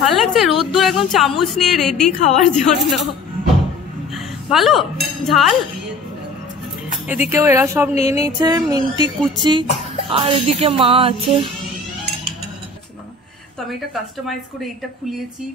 ভালো লাগছে রোদ্দুর এখন চামচ নিয়ে রেডি খাওয়ার জন্য। ভালো ঝাল। এদিকেও এরা সব নিয়ে নিয়েছে মিন্টি কুচি, আর এদিকে মা আছে। তো আমি এটা কাস্টমাইজ করে এইটা খুলিয়েছি,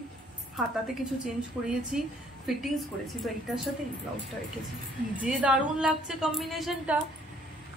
হাতাতে কিছু চেঞ্জ করিয়েছি, ফিটিংস করেছি। তো এইটার সাথে এই ব্লাউজটা রেখেছি, যে দারুণ লাগছে কম্বিনেশনটা।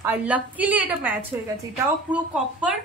আর লাকিলি এটা ম্যাচ হয়ে গেছে, এটাও পুরো কপার,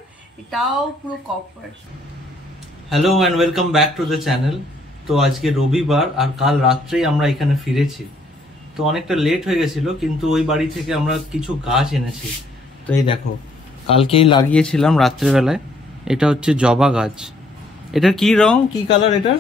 এটাও পুরো copper. Hello and welcome back to the channel. তো আজকে রবিবার আর কাল রাত্রেই আমরা এখানে ফিরেছি। তো অনেকটা লেট হয়ে গেছিল, কিন্তু ওই বাড়ি থেকে আমরা কিছু গাছ এনেছি। তো এই দেখো, কালকেই লাগিয়েছিলাম রাত্রেবেলায়। এটা হচ্ছে জবা গাছ। এটার কি রং, কি কালার? এটার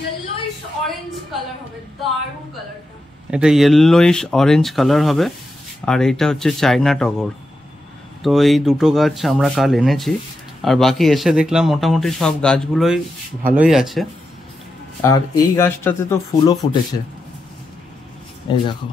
ইয়েলোইশ অরেঞ্জ কালার হবে, দারুণ কালারটা। এটা ইয়েলোইশ অরেঞ্জ কালার হবে। আর এইটা হচ্ছে চায়না টগর। তো এই দুটো গাছ আমরা কাল এনেছি। আর বাকি এসে দেখলাম মোটামুটি সব গাছগুলোই ভালোই আছে। আর এই গাছটাতে তো ফুলও ফুটেছে, এই দেখো,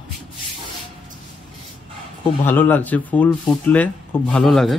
খুব ভালো লাগছে। ফুল ফুটলে খুব ভালো লাগে।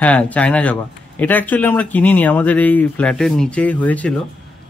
হ্যাঁ, চায়না জবা। এটা অ্যাকচুয়ালি আমরা কিনিনি, আমাদের এই ফ্ল্যাটের নিচেই হয়েছিল।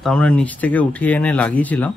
তো আমরা নিচ থেকে উঠিয়ে এনে লাগিয়েছিলাম,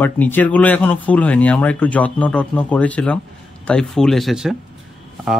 বাট নিচেরগুলো এখনো ফুল হয়নি। আমরা একটু যত্ন টত্ন করেছিলাম, তাই ফুল এসেছে।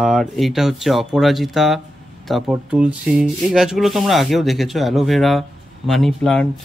আর এইটা হচ্ছে অপরাজিতা, তারপর তুলসী। এই গাছগুলো তোমরা আগেও দেখেছো, অ্যালোভেরা, মানি প্লান্ট।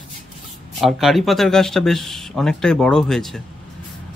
আর কারি পাতার গাছটা বেশ অনেকটাই বড় হয়েছে।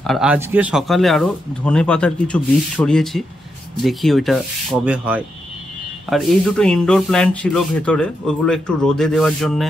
আর আজকে সকালে আরও ধনে পাতার কিছু বীজ ছড়িয়েছি, দেখি ওইটা কবে হয়। আর এই দুটো ইনডোর প্ল্যান্ট ছিল ভেতরে, ওইগুলো একটু রোদে দেওয়ার জন্যে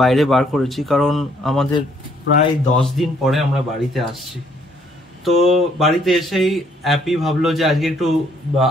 বাইরে বার করেছি, কারণ আমাদের প্রায় 10 দিন পরে আমরা বাড়িতে আসছি। তো বাড়িতে এসেই অ্যাপি ভাবলো যে আজকে একটু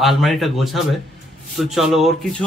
আলমারিটা গোছাবে। তো চলো, ওর কিছু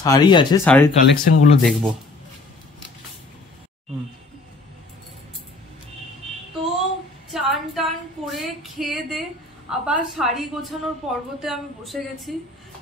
শাড়ি আছে, শাড়ির কালেকশনগুলো দেখবো। তো চান টান করে খেয়ে দে আবার শাড়ি গোছানোর পর্বতে আমি বসে গেছি,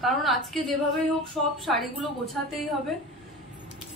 কারণ আজকে যেভাবেই হোক সব শাড়িগুলো গোছাতেই হবে।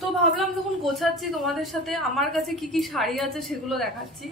তো ভাবলাম যখন গোছাচ্ছি তোমাদের সাথে আমার কাছে কি কি শাড়ি আছে সেগুলো দেখাচ্ছি।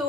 তো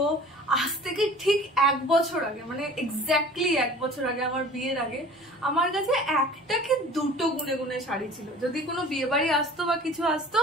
আজ থেকে ঠিক 1 বছর আগে, মানে এক্স্যাক্টলি 1 বছর আগে, আমার বিয়ের আগে, আমার কাছে একটা কি দুটো গুনে গুনে শাড়ি ছিল। যদি কোনো বিয়ে বাড়ি আসতো বা কিছু আসতো,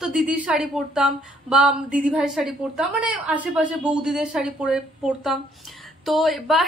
তো দিদির শাড়ি পরতাম বা দিদি ভাইয়ের শাড়ি পরতাম, মানে আশেপাশে বৌদিদের শাড়ি পরতাম। তো এবার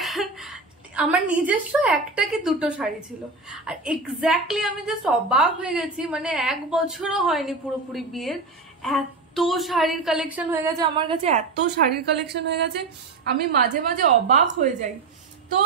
আমার নিজস্ব একটা কি দুটো শাড়ি ছিল। আর এক্স্যাক্টলি আমি জাস্ট অবাক হয়ে গেছি, মানে 1 বছরও হয়নি পুরোপুরি বিয়ের, এত শাড়ির কালেকশন হয়ে গেছে আমার কাছে, এত শাড়ির কালেকশন হয়ে গেছে, আমি মাঝে মাঝে অবাক হয়ে যাই। তো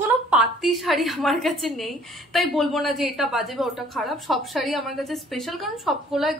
কোনো পাতি শাড়ি আমার কাছে নেই, তাই বলবো না যে এটা বাজে বা ওটা খারাপ। সব শাড়ি আমার কাছে স্পেশাল, কারণ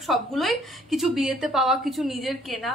সবগুলোই কিছু বিয়েতে পাওয়া, কিছু নিজের কেনা,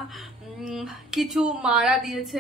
কিছু মারা দিয়েছে।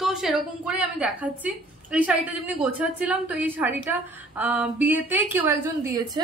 তো সেরকম করে আমি দেখাচ্ছি। এই শাড়িটা যেমনি গোছাচ্ছিলাম, তো এই শাড়িটা বিয়েতে কেউ একজন দিয়েছে,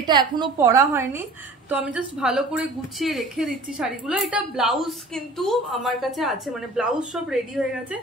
এটা এখনো পরা হয়নি। তো আমি জাস্ট ভালো করে গুছিয়ে রেখে দিচ্ছি শাড়িগুলো। এটা ব্লাউজ কিন্তু আমার কাছে আছে, মানে ব্লাউজ সব রেডি হয়ে গেছে।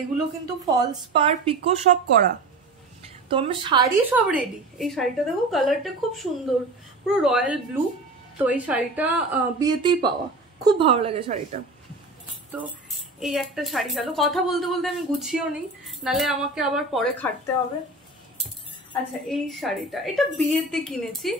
এগুলো কিন্তু ফলস পার পিকো সব করা। তো আমার শাড়ি সব রেডি। এই শাড়িটা দেখো, কালারটা খুব সুন্দর, পুরো রয়্যাল ব্লু। তো এই শাড়িটা বিয়েতেই পাওয়া, খুব ভালো লাগে শাড়িটা। তো এই একটা শাড়ি গেল। কথা বলতে বলতে আমি গুছিয়েও নিই, নালে আমাকে আবার পরে খাটতে হবে। আচ্ছা, এই শাড়িটা, এটা বিয়েতে কিনেছি।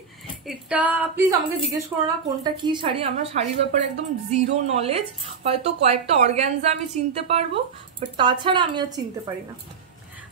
এটা প্লিজ আমাকে জিজ্ঞেস করো না কোনটা কি শাড়ি, আমরা শাড়ির ব্যাপারে একদম জিরো নলেজ। হয়তো কয়েকটা অর্গ্যানজা আমি চিনতে পারবো, বাট তাছাড়া আমি আর চিনতে পারি না।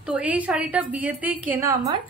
তো এই শাড়িটা বিয়েতেই কেনা আমার।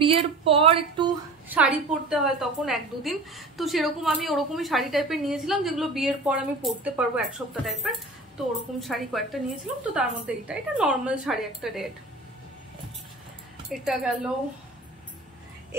বিয়ের পর একটু শাড়ি পরতে হয় তখন 1-2 দিন, তো সেরকম আমি ওরকমই শাড়ি টাইপের নিয়েছিলাম, যেগুলো বিয়ের পর আমি পরতে পারবো 1 সপ্তাহ টাইপের। তো ওরকম শাড়ি কয়েকটা নিয়েছিলাম। তো তার মধ্যে এটা নর্মাল শাড়ি, একটা রেড। এটা গেল।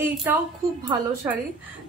এইটাও খুব ভালো শাড়ি।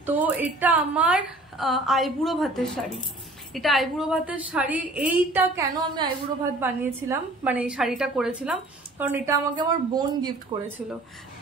তো এটা আমার আইবুড়ো ভাতের শাড়ি। এটা আইবুড়ো ভাতের শাড়ি। এইটা কেন আমি আইবুড়ো ভাত বানিয়েছিলাম, মানে এই শাড়িটা করেছিলাম, কারণ এটা আমাকে আমার বোন গিফট করেছিল।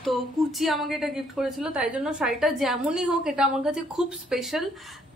তো কুচি আমাকে এটা গিফট করেছিল, তাই জন্য শাড়িটা যেমনই হোক এটা আমার কাছে খুব স্পেশাল।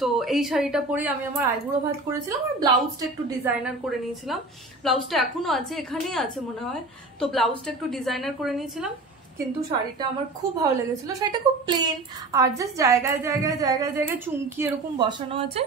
তো এই শাড়িটা পরেই আমি আমার আইবুড়ো ভাত করেছিলাম। আর ব্লাউজটা একটু ডিজাইনার করে নিয়েছিলাম। ব্লাউজটা এখনো আছে, এখানেই আছে মনে হয়। তো ব্লাউজটা একটু ডিজাইনার করে নিয়েছিলাম, কিন্তু শাড়িটা আমার খুব ভালো লেগেছিল। শাড়িটা খুব প্লেন, আর জাস্ট জায়গায় জায়গায় জায়গায় জায়গায় চুমকি এরকম বসানো আছে।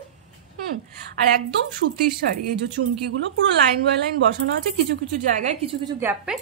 আর একদম সুতির শাড়ি। এই যে চুমকিগুলো পুরো লাইন বাই লাইন বসানো আছে, কিছু কিছু জায়গায়, কিছু কিছু গ্যাপে।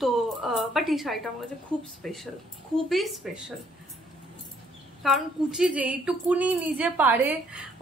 তো বাট এই শাড়িটা আমার কাছে খুব স্পেশাল, খুবই স্পেশাল। কারণ কুচি যেইটুকুনি নিজে পারে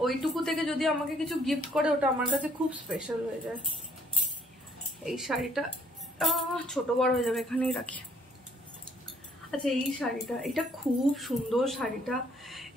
ওইটুকু থেকে যদি আমাকে কিছু গিফট করে ওটা আমার কাছে খুব স্পেশাল হয়ে যায়। এই শাড়িটা ছোট বড় হয়ে যাবে, এখানেই রাখি। আচ্ছা এই শাড়িটা, এটা খুব সুন্দর শাড়িটা।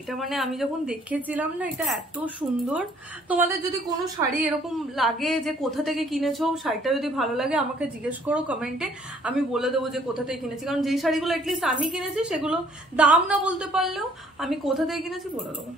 এটা মানে আমি যখন দেখেছিলাম না, এটা এত সুন্দর। তোমাদের যদি কোনো শাড়ি এরকম লাগে যে কোথা থেকে কিনেছো, শাড়িটা যদি ভালো লাগে আমাকে জিজ্ঞেস করো কমেন্টে, আমি বলে দেবো যে কোথা থেকে কিনেছি। কারণ যেই শাড়িগুলো অ্যাটলিস্ট আমি কিনেছি সেগুলো দাম না বলতে পারলেও আমি কোথা থেকে কিনেছি বলে দেবো।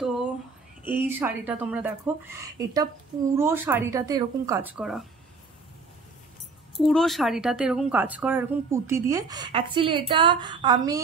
তো এই শাড়িটা তোমরা দেখো, এটা পুরো শাড়িটাতে এরকম কাজ করা, পুরো শাড়িটাতে এরকম কাজ করা, এরকম পুঁতি দিয়ে। অ্যাকচুয়ালি এটা আমি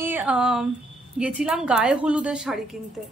গেছিলাম গায়ে হলুদের শাড়ি কিনতে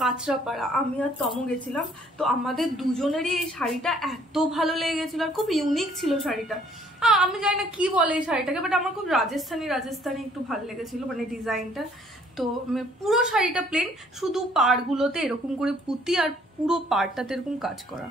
কাঁচরাপাড়া, আমি আর তমো গেছিলাম। তো আমাদের দুজনেরই এই শাড়িটা এত ভালো লেগে গেছিলো, আর খুব ইউনিক ছিল শাড়িটা। আমি জানি না কি বলে এই শাড়িটাকে, বাট আমার খুব রাজস্থানি একটু ভালো লেগেছিলো, মানে ডিজাইনটা। তো পুরো শাড়িটা প্লেন, শুধু পাড়গুলোতে এরকম করে পুঁতি আর পুরো পাড়টাতে এরকম কাজ করা,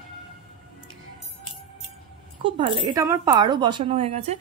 খুব ভালো লাগে। এটা আমার পাড়ও বসানো হয়ে গেছে,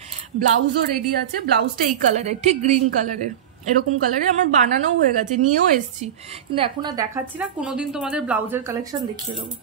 ব্লাউজও রেডি আছে। ব্লাউজটা এই কালারের, ঠিক গ্রিন কালারের, এরকম কালারের আমার বানানো হয়ে গেছে, নিয়েও এসছি, কিন্তু এখন আর দেখাচ্ছি না, কোনোদিন তোমাদের ব্লাউজের কালেকশন দেখিয়ে দেবো।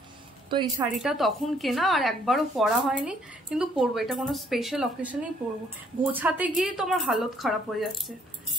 তো এই শাড়িটা তখন কেনা, আর একবারও পরা হয়নি, কিন্তু পরবো, এটা কোনো স্পেশাল অকেশনেই পরবো। গোছাতে গিয়ে তো আমার হালত খারাপ হয়ে যাচ্ছে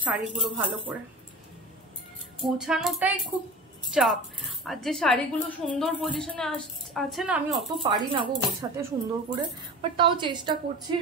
শাড়িগুলো ভালো করে গোছানোটাই খুব চাপ। আর যে শাড়িগুলো সুন্দর পজিশনে আছে না, আমি অত পারি না গো গোছাতে সুন্দর করে, বাট তাও চেষ্টা করছি।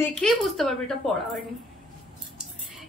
দেখেই বুঝতে পারবে এটা পরা হয়নি।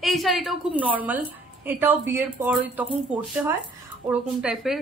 এই শাড়িটাও খুব নর্মাল, এটাও বিয়ের পর তখন পরতে হয় ওরকম টাইপের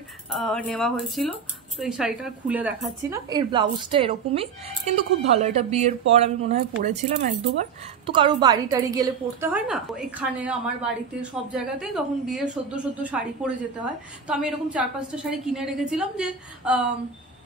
নেওয়া হয়েছিল। তো এই শাড়িটা খুলে দেখাচ্ছি না, এর ব্লাউজটা এরকমই, কিন্তু খুব ভালো। এটা বিয়ের পর আমি মনে হয় পরেছিলাম এক দুবার, তো কারো বাড়ি টাড়ি গেলে পরতে হয় না, এখানে আমার বাড়িতে সব জায়গাতেই তখন বিয়ের সদ্য শাড়ি পরে যেতে হয়। তো আমি এরকম 4-5টা শাড়ি কিনে রেখেছিলাম যে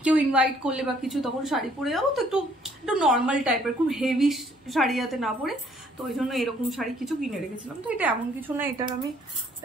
কেউ ইনভাইট করলে বা কিছু তখন শাড়ি পরে যাবো, তো একটু নর্মাল টাইপের, খুব হেভি শাড়ি যাতে না পরে, তো ওই জন্য এরকম শাড়ি কিছু কিনে রেখেছিলাম। তো এটা এমন কিছু না, এটা আমি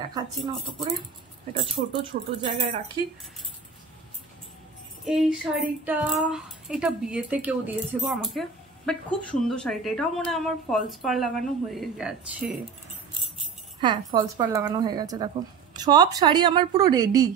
দেখাচ্ছি না অত করে, এটা ছোট জায়গায় রাখি। এই শাড়িটা, এটা বিয়েতে কেউ দিয়েছে গো আমাকে, বাট খুব সুন্দর শাড়িটা। এটাও মনে হয় আমার ফলস পাড় লাগানো হয়ে গেছে, হ্যাঁ ফলস পাড় লাগানো হয়ে গেছে। দেখো সব শাড়ি আমার পুরো রেডি,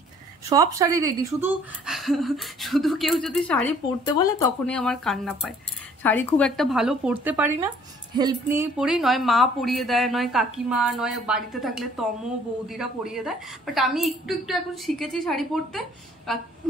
সব শাড়ি রেডি, শুধু কেউ যদি শাড়ি পরতে বলে তখনই আমার কান্না পায়। শাড়ি খুব একটা ভালো পরতে পারি না, হেল্প নিয়েই পরি, নয় মা পরিয়ে দেয়, নয় কাকিমা, নয় বাড়িতে থাকলে তমো বৌদিরা পরিয়ে দেয়। বাট আমি একটু এখন শিখেছি শাড়ি পরতে,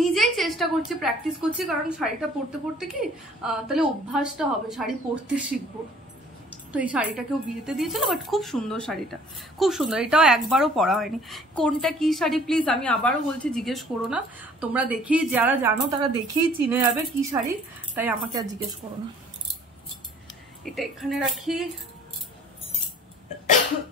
নিজেই চেষ্টা করছি, প্র্যাকটিস করছি, কারণ শাড়িটা পরতে কি তাহলে অভ্যাসটা হবে, শাড়ি পরতে শিখবো। তো এই শাড়িটা কেউ বিয়েতে দিয়েছিল, বাট খুব সুন্দর শাড়িটা, খুব সুন্দর। এটাও একবারও পরা হয়নি। কোনটা কি শাড়ি প্লিজ আমি আবারও বলছি জিজ্ঞেস করো না, তোমরা দেখেই, যারা জানো তারা দেখেই চিনে যাবে কি শাড়ি, তাই আমাকে আর জিজ্ঞেস করো না। এটা এখানে রাখি।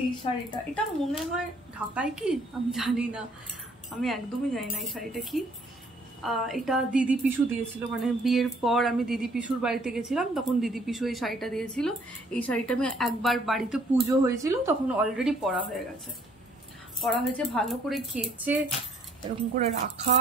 এই শাড়িটা, এটা মনে হয় ঢাকায় কি আমি জানি না, আমি একদমই জানি না এই শাড়িটা কি। এটা দিদি পিসু দিয়েছিল, মানে বিয়ের পর আমি দিদি পিসুর বাড়িতে গেছিলাম, তখন দিদি পিসু এই শাড়িটা দিয়েছিল। এই শাড়িটা আমি একবার বাড়িতে পুজো হয়েছিল তখন অলরেডি পরা হয়ে গেছে, পরা হয়েছে, ভালো করে কেচে এরকম করে রাখা।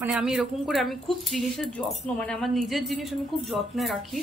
মানে আমি এরকম করে, আমি খুব জিনিসের যত্ন, মানে আমার নিজের জিনিস আমি খুব যত্নে রাখি,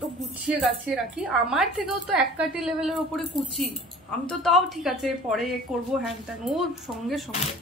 তো গুছিয়ে গাছিয়ে রাখি। আমার থেকেও তো এক কাটি লেভেলের ওপরে কুচি, আমি তো তাও ঠিক আছে পরে করবো হ্যান ত্যান, ওর সঙ্গে সঙ্গে।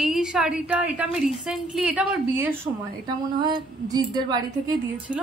এই শাড়িটা, এটা আমি রিসেন্টলি, এটা আমার বিয়ের সময়, এটা মনে হয় জিতদের বাড়ি থেকেই দিয়েছিল।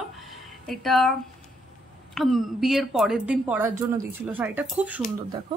এটা বিয়ের পরের দিন পরার জন্য দিয়েছিল। শাড়িটা খুব সুন্দর, দেখো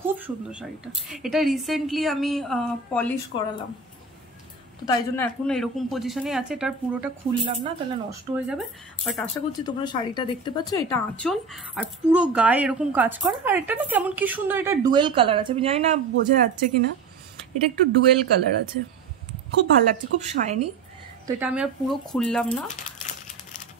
খুব সুন্দর শাড়িটা। এটা রিসেন্টলি আমি পলিশ করালাম, তো তাই জন্য এখনো এরকম পজিশনে আছে। এটার পুরোটা খুললাম না, তাহলে নষ্ট হয়ে যাবে। বাট আশা করছি তোমরা শাড়িটা দেখতে পাচ্ছ, এটা আঁচল আর পুরো গায়ে এরকম কাজ করা। আর এটা না কেমন কি সুন্দর, এটা ডুয়েল কালার আছে, আমি জানি না বোঝা যাচ্ছে কিনা, এটা একটু ডুয়েল কালার আছে, খুব ভালো লাগছে, খুব শাইনি। তো এটা আমি আর পুরো খুললাম না।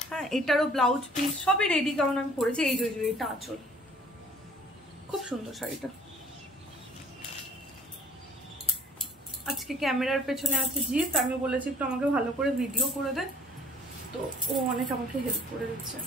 হ্যাঁ, এটারও ব্লাউজ পিস সবই রেডি, কারণ আমি পরেছি। এই যে এটা আঁচল, খুব সুন্দর শাড়িটা। আজকে ক্যামেরার পেছনে আছে জিৎ, আমি বলেছি একটু আমাকে ভালো করে ভিডিও করে দে, তো ও অনেক আমাকে হেল্প করে দিচ্ছে।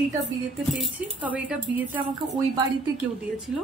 এইটা বিয়েতে পেয়েছি, তবে এটা বিয়েতে আমাকে ওই বাড়িতে কেউ দিয়েছিল।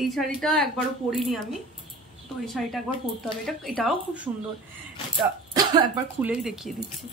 এই শাড়িটা একবারও পরিনি আমি, তো এই শাড়িটা একবার পরতে হবে। এটাও খুব সুন্দর, এটা একবার খুলেই দেখিয়ে দিচ্ছি।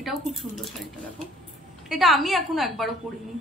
এটাও খুব সুন্দর শাড়িটা, দেখো এটা আমি এখন একবারও পরিনি।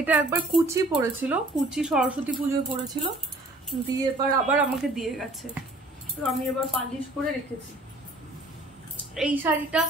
এটা একবার কুচি পরেছিল, কুচি সরস্বতী পুজোয় পরেছিল, দিয়ে এবার আবার আমাকে দিয়ে গেছে, তো আমি এবার পালিশ করে রেখেছি। এই শাড়িটা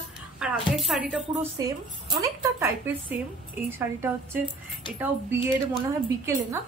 আর আগের শাড়িটা পুরো সেম, অনেকটা টাইপের সেম। এই শাড়িটা হচ্ছে, এটাও বিয়ের মনে হয় বিকেলে, না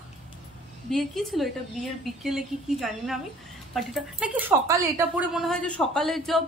বিয়ে কি ছিল এটা, বিয়ের বিকেলে কি জানি না আমি, বাট এটা নাকি সকালে, এটা পরে মনে হয় যে সকালে সব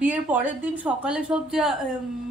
বিয়ের পরের দিন সকালে সব যে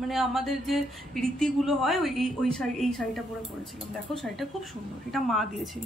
মানে আমাদের যে রীতিগুলো হয় ওই শাড়ি, এই শাড়িটা পরে পরেছিলাম। দেখো শাড়িটা খুব সুন্দর, এটা মা দিয়েছিল।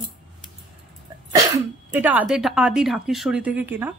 এটা আদি ঢাকেশ্বরী থেকে কেনা।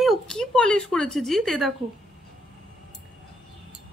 এই ও কি পলিশ করেছে জি, দেখো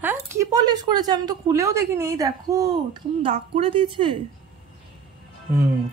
হ্যাঁ কি পলিশ করেছে, আমি তো খুলেও দেখিনি। এই দেখো তুমি দাগ করে দিয়েছে।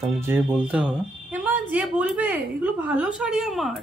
তাহলে যে বলতে হবে, মা যে বলবে এগুলো ভালো শাড়ি আমার,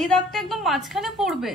এই দাগটা একদম মাঝখানে পড়বে।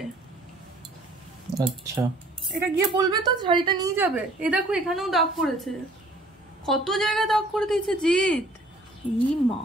আচ্ছা, এটা গিয়ে বলবে তো শাড়িটা নিয়ে যাবে। এই দেখো এখানেও দাগ করেছে, কত জায়গায় দাগ করে দিয়েছে জিৎ। ই মা,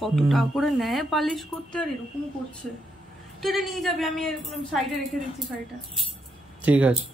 কত টাকা করে নেয় পালিশ করতে, আর এরকম করছে। তো এটা নিয়ে যাবে, আমি সাইডে রেখে দিচ্ছি শাড়িটা। ঠিক আছে।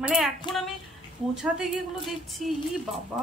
মানে এখন আমি গোছাতে গিয়ে এগুলো দেখছি, ই বাবা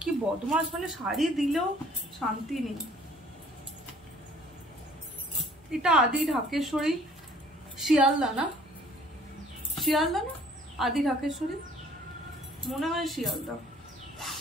কি বদমাস, মানে শাড়ি দিলেও শান্তি নেই। এটা আদি ঢাকেশ্বরী, শিয়ালদা না, শিয়ালদা না আদি ঢাকেশ্বরী, মনে হয় শিয়ালদা।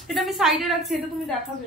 এটা আমি সাইডে রাখছি, এটা তুমি দেখাবে।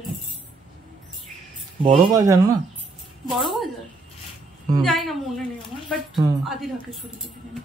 বড় বাজার না, বড় বাজার জানি না, মনে নেই আমার, বাট আদি ঢাকেশ্বরী থেকে জানি।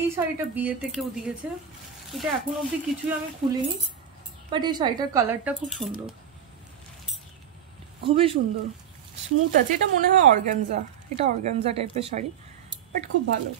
এই শাড়িটা বিয়েতে কেউ দিয়েছে, এটা এখন অবধি কিছুই আমি খুলিনি, বাট এই শাড়িটার কালারটা খুব সুন্দর, খুবই সুন্দর, স্মুথ আছে। এটা মনে হয় অর্গানজা, এটা অর্গানজা টাইপের শাড়ি, বাট খুব ভালো।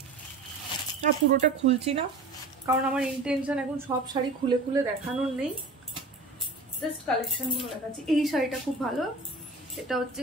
আর পুরোটা খুলছি না, কারণ আমার ইন্টেনশন এখন সব শাড়ি খুলে খুলে দেখানোর নেই, জাস্ট কালেকশনগুলো দেখাচ্ছি। এই শাড়িটা খুব ভালো, এটা হচ্ছে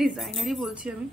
ডিজাইনারই বলছি আমি,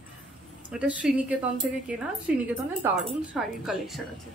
এটা শ্রীনিকেতন থেকে কেনা। শ্রীনিকেতনে দারুণ শাড়ির কালেকশন আছে।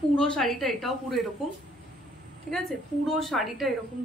পুরো শাড়িটা এটাও পুরো এরকম, ঠিক আছে, পুরো শাড়িটা এরকম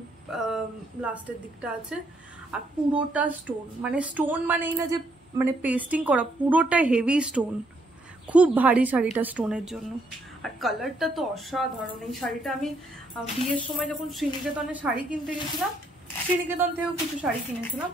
লাস্টের দিকটা আছে, আর পুরোটা স্টোন, মানে স্টোন মানে এই না যে মানে পেস্টিং করা, পুরোটা হেভি স্টোন, খুব ভারী শাড়িটা স্টোনের জন্য। আর কালারটা তো অসাধারণ। এই শাড়িটা আমি বিয়ের সময় যখন শ্রীনিকেতনে শাড়ি কিনতে গেছিলাম, শ্রীনিকেতন থেকেও কিছু শাড়ি কিনেছিলাম,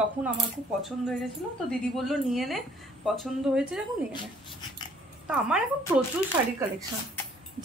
তখন আমার খুব পছন্দ হয়ে গেছিলো, তো দিদি বললো নিয়ে নে, পছন্দ হয়েছে যখন নিয়ে নে। তো আমার এখন প্রচুর শাড়ির কালেকশন,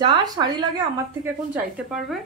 যার শাড়ি লাগে আমার থেকে এখন চাইতে পারবে,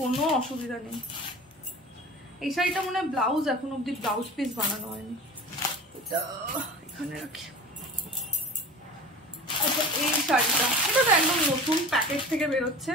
কোনো অসুবিধা নেই। এই শাড়িটা মনে হয় ব্লাউজ এখন অব্দি ব্লাউজ পিস বানানো হয়নি, এটা এখানে রাখি। আচ্ছা এই শাড়িটা, এটা তো একদম নতুন প্যাকেট থেকে বেরোচ্ছে।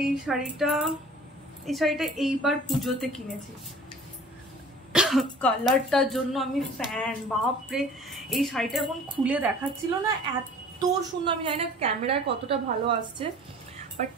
এই শাড়িটা এইবার পুজোতে কিনেছি, কালারটার জন্য আমি ফ্যান, বাপরে। এই শাড়িটা এখন খুলে দেখাচ্ছিল না, এত সুন্দর, আমি জানি না ক্যামেরায় কতটা ভালো আসছে, বাট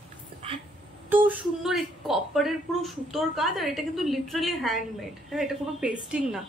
এত সুন্দর। এই কপারের পুরো সুতোর কাজ, আর এটা কিন্তু লিটারালি হ্যান্ডমেড, হ্যাঁ এটা কোনো পেস্টিং না,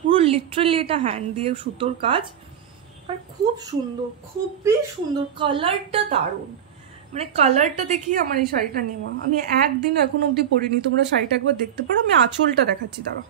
পুরো লিটারালি এটা হ্যান্ড দিয়ে সুতোর কাজ, আর খুব সুন্দর, খুবই সুন্দর, কালারটা দারুণ। মানে কালারটা দেখেই আমার এই শাড়িটা নেওয়া। আমি একদিন এখন অবধি পরিনি, তোমরা শাড়িটা একবার দেখতে পারো। আমি আঁচলটা দেখাচ্ছি, দাঁড়াও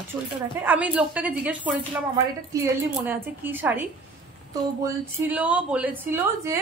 আঁচলটা দেখাই। আমি লোকটাকে জিজ্ঞেস করেছিলাম, আমার এটা ক্লিয়ারলি মনে আছে কি শাড়ি, তো বলেছিল যে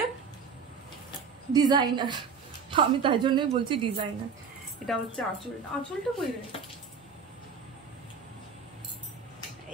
ডিজাইনার, আমি তাই জন্যই বলছি ডিজাইনার। এটা হচ্ছে আঁচলটা, আঁচলটা কই রে,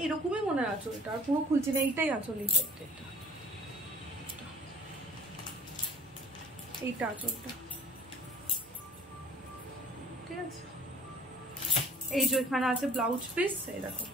এরকমই মনে হয় আঁচলটা, আর পুরো খুলছি না, এইটাই আঁচল, এইটা আঁচলটা, ঠিক আছে। এই যে এখানে আছে ব্লাউজ পিস, এই দেখো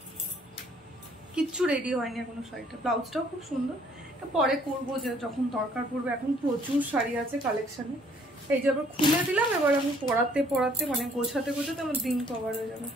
কিচ্ছু রেডি হয়নি এখনো শাড়িটা, ব্লাউজটাও খুব সুন্দর, এটা পরে করবো যে যখন দরকার পড়বে, এখন প্রচুর শাড়ি আছে কালেকশনে। এই যে আবার খুলে দিলাম, এবার আমি পরাতে মানে গোছাতে আমার দিন কভার হয়ে যাবে।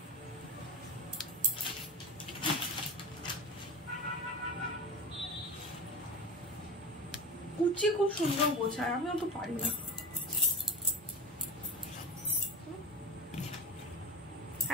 কুচি খুব সুন্দর গোছায়, আমিও তো পারি না।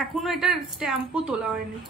এখনো এটা স্ট্যাম্পও তোলা হয়নি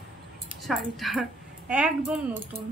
শাড়িটা, একদম নতুন।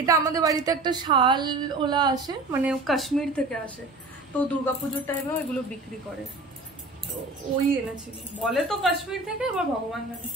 এটা আমাদের বাড়িতে একটা শাল ওলা আসে, মানে কাশ্মীর থেকে আসে, তো দুর্গাপুজোর টাইমেও এগুলো বিক্রি করে, তো ওই এনেছিল, বলে তো কাশ্মীর থেকে, এবার ভগবান জানে।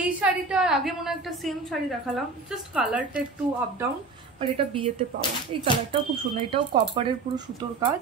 এই শাড়িটা আগে মনে একটা সেম শাড়ি দেখালাম, জাস্ট কালারটা একটু আপ ডাউন, আর এটা বিয়েতে পাওয়া। এই কালারটাও খুব সুন্দর, এটাও কপারের পুরো সুতোর কাজ,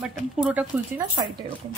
বাট পুরোটা খুলছি না, শাড়িটা এরকম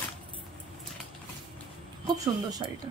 খুব সুন্দর শাড়িটা।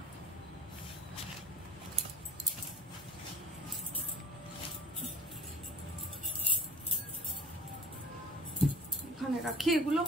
এখানে রাখি এগুলো,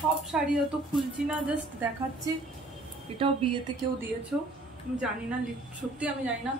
সব শাড়ি অত খুলছি না, জাস্ট দেখাচ্ছি। এটাও বিয়েতে কেউ দিয়েছো, আমি জানি না, সত্যি আমি জানি না,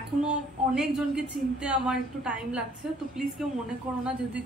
এখনো অনেকজনকে চিনতে আমার একটু টাইম লাগছে, তো প্লিজ কেউ মনে করো না যদি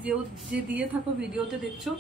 যে দিয়ে থাকো ভিডিওতে দেখছো।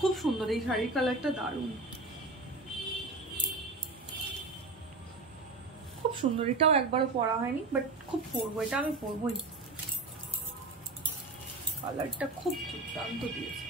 খুব সুন্দর এই শাড়ির কালারটা, দারুণ, খুব সুন্দর। এটাও একবারও পরা হয়নি, বাট খুব পরবো, এটা আমি পরবোই। কালারটা খুব দুর্দান্ত দিয়েছে।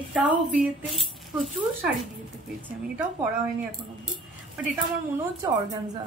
এটাও বিয়েতে, প্রচুর শাড়ি বিয়েতে পেয়েছি আমি, এটাও পরা হয়নি এখন অব্দি, বাট এটা আমার মনে হচ্ছে অর্গানজা।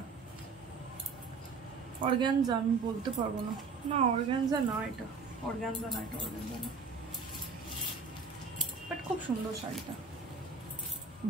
অর্গানজা আমি বলতে পারবো না, না অর্গানজা না, এটা অর্গানজা না, এটা অর্গানজা না, বাট খুব সুন্দর শাড়িটা।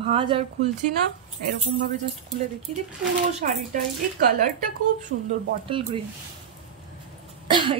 ভাঁজ আর খুলছি না, এরকম ভাবে জাস্ট খুলে দেখি যে পুরো শাড়িটাই, এই কালারটা খুব সুন্দর, বটল গ্রিন।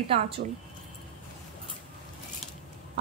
এটা আঁচল,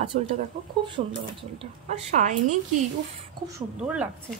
আঁচলটা দেখো খুব সুন্দর আঁচলটা, আর শাইনি কি, উফ খুব সুন্দর লাগছে।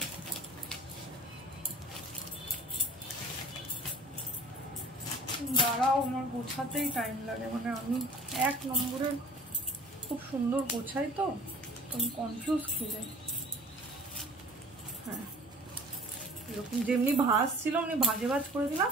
দাঁড়াও, আমার গোছাতেই টাইম লাগে, মানে আমি 1 নম্বরের খুব সুন্দর গোছাই, তো আমি কনফিউজ খেয়ে যাই। হ্যাঁ, এরকম যেমনি ভাঁজ ছিল অমনি ভাজে ভাজ করে দিলাম,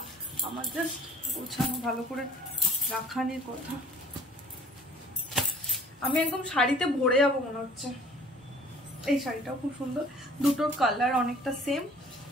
আমার জাস্ট গোছানো ভালো করে রাখানির কথা। আমি একদম শাড়িতে ভরে যাবো মনে হচ্ছে। এই শাড়িটাও খুব সুন্দর, দুটোর কালার অনেকটা সেম,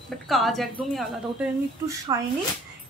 বাট কাজ একদমই আলাদা, ওটা এমনি একটু শাইনি,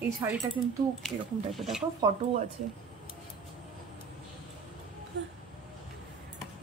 এই শাড়িটা কিন্তু এরকম টাইপের, দেখো ফটোও আছে।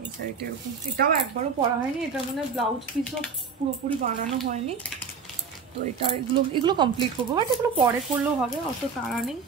এই শাড়িটা এরকম, এটাও একবারও পরা হয়নি, এটা মানে ব্লাউজ পিসও পুরোপুরি বানানো হয়নি, তো এটা এগুলো কমপ্লিট করবো, বাট এগুলো পরে করলেও হবে, অত তাড়া নেই।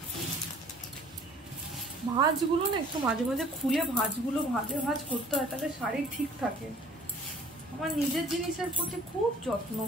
ভাঁজগুলো না একটু মাঝে মাঝে খুলে ভাঁজগুলো ভাজ করতে হয়, তাহলে শাড়ি ঠিক থাকে। আমার নিজের জিনিসের প্রতি খুব যত্ন।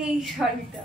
এই শাড়িটা,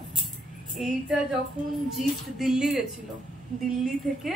এইটা যখন জিৎ দিল্লি গেছিল, দিল্লি থেকে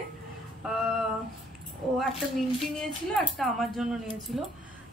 ও একটা মিন্টি নিয়েছিল, একটা আমার জন্য নিয়েছিল,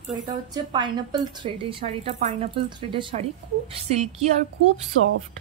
তো এটা হচ্ছে পাইনাপল থ্রেড। এই শাড়িটা পাইনাপল থ্রেডের শাড়ি, খুব সিল্কি আর খুব সফট,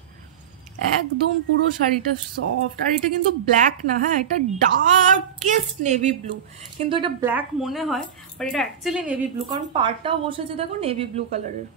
একদম পুরো শাড়িটা সফট। আর এটা কিন্তু ব্ল্যাক না, হ্যাঁ এটা ডার্কেস্ট নেভি ব্লু, কিন্তু এটা ব্ল্যাক মনে হয়, বাট এটা অ্যাকচুয়ালি নেভি ব্লু, কারণ পাড়টাও বসেছে দেখো নেভি ব্লু কালারের,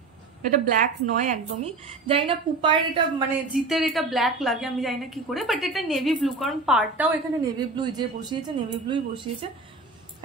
এটা ব্ল্যাক নয় একদমই। জানি না পুপায়ের এটা মানে জিতের এটা ব্ল্যাক লাগে, আমি জানি না কি করে, বাট এটা নেভি ব্লু, কারণ পাড়টাও এখানে নেভি ব্লু যে বসিয়েছে, নেভি ব্লুই বসিয়েছে।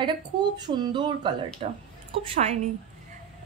এটা খুব সুন্দর কালারটা, খুব শাইনি।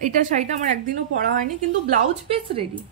এটা শাড়িটা আমার একদিনও পরা হয়নি, কিন্তু blouse piece ready,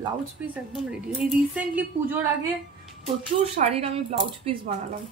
blouse piece একদম রেডি। এই রিসেন্টলি পুজোর আগে প্রচুর শাড়ির আমি ব্লাউজ পিস বানালাম,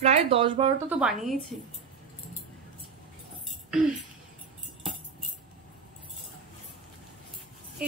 প্রায় 10-12টা তো বানিয়েছি।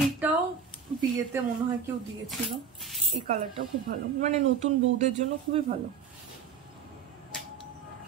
এইটাও বিয়েতে মনে হয় কেউ দিয়েছিল, এই কালারটাও খুব ভালো, মানে নতুন বউদের জন্য খুবই ভালো,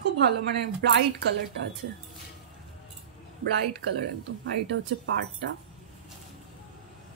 খুব ভালো, মানে ব্রাইট কালারটা আছে, ব্রাইট কালার একদম। আর এটা হচ্ছে পাড়টা,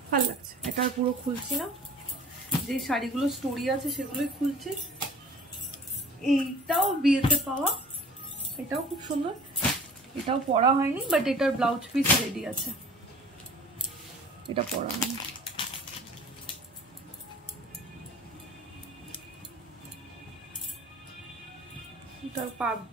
ভালো লাগছে। এটা আর পুরো খুলছি না, যে শাড়িগুলো স্টোরি আছে সেগুলোই খুলছি। এইটাও বিয়েতে পাওয়া, এটাও খুব সুন্দর, এটাও পরা হয়নি, বাট এটার ব্লাউজ পিস রেডি আছে, এটা পরা হয়নি। এটা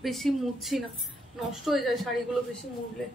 বেশি মুড়ছি না, নষ্ট হয়ে যায় শাড়িগুলো বেশি মুড়লে,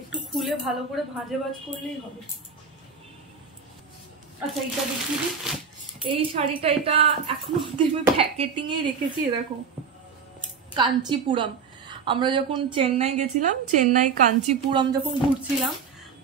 একটু খুলে ভালো করে ভাজে ভাজ করলেই হবে। আচ্ছা এইটা দেখিয়ে দিই, এই শাড়িটা, এটা এখনো অব্দি আমি প্যাকেটিংয়ে রেখেছি, দেখো কাঞ্চিপুরম। আমরা যখন চেন্নাই গেছিলাম, চেন্নাই কাঞ্চিপুরম যখন ঘুরছিলাম,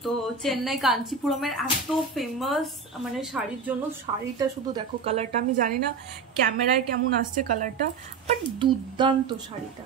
তো চেন্নাই কাঞ্চিপুরমের এত ফেমাস মানে শাড়ির জন্য, শাড়িটা শুধু দেখো কালারটা, আমি জানি না ক্যামেরায় কেমন আসছে কালারটা, বাট দুর্দান্ত শাড়িটা,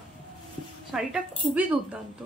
শাড়িটা খুবই দুর্দান্ত,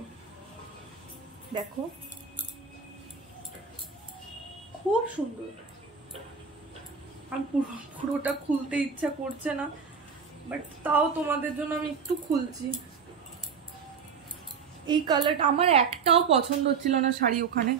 দেখো খুব সুন্দর। আর পুরোটা খুলতে ইচ্ছা করছে না, বাট তাও তোমাদের জন্য আমি একটু খুলছি। এই কালারটা আমার একটাও পছন্দ হচ্ছিল না শাড়ি ওখানে,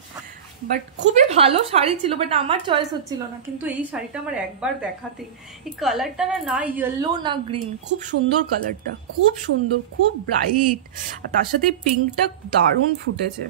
বাট খুবই ভালো শাড়ি ছিল, বাট আমার চয়েস হচ্ছিল না। কিন্তু এই শাড়িটা আমার একবার দেখাতেই, এই কালারটা না ইয়েলো না গ্রিন, খুব সুন্দর কালারটা, খুব সুন্দর, খুব ব্রাইট, আর তার সাথে পিঙ্কটা দারুণ ফুটেছে।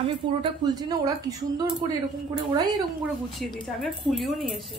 আমি পুরোটা খুলছি না, ওরা কি সুন্দর করে এরকম করে, ওরাই এরকম করে গুছিয়ে দিয়েছে, আমি আর খুলিও নিয়ে এসে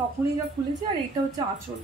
তখনই যা খুলেছে। আর এটা হচ্ছে আঁচল,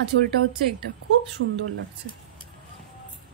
আঁচলটা হচ্ছে এইটা, খুব সুন্দর লাগছে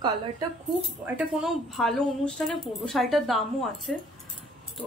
কালারটা, খুব, এটা কোনো ভালো অনুষ্ঠানে পরবো। শাড়িটার দামও আছে, তো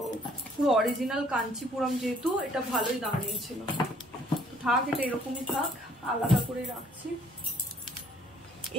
পুরো অরিজিনাল কাঞ্চিপুরম, যেহেতু এটা ভালোই দাম নিয়েছিল। থাক, এটা এরকমই থাক, আলাদা করে রাখছি।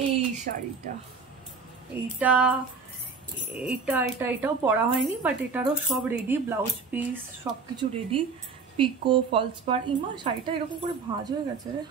এই শাড়িটা, এইটা এইটা এটা এটাও পরা হয়নি, বাট এটারও সব রেডি, ব্লাউজ পিস সব কিছু রেডি, পিকো, ফলস পাড়। ইমা শাড়িটা এরকম করে ভাঁজ হয়ে গেছে রে।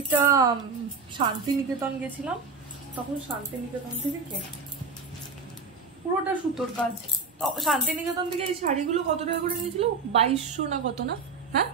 এটা শান্তিনিকেতন গেছিলাম, তখন শান্তিনিকেতন থেকে কেনা, পুরোটা সুতোর কাজ। শান্তিনিকেতন থেকে এই শাড়িগুলো কত টাকা করে নিয়েছিল? 2200 না কত না? হ্যাঁ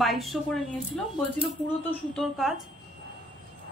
2200 করে নিয়েছিল, বলছিল পুরো তো সুতোর কাজ,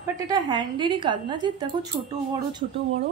বাট এটা হ্যান্ডেরই কাজ না, যে দেখো ছোট বড় ছোট বড়,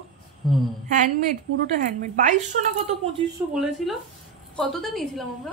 হ্যান্ডমেড, পুরোটা হ্যান্ডমেড। 2200 না কত 2500 বলেছিল। কততে নিয়েছিলাম আমরা?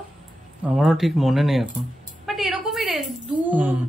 আমারও ঠিক মনে নেই এখন, বাট এরকমই রেঞ্জ, 2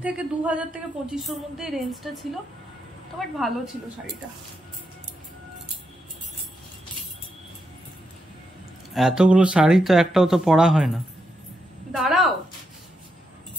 থেকে 2000 থেকে 2500-র মধ্যে রেঞ্জটা ছিল, তো বাট ভালো ছিল শাড়িটা। এতগুলো শাড়ি তো একটাও তো পরা হয় না। দাঁড়াও,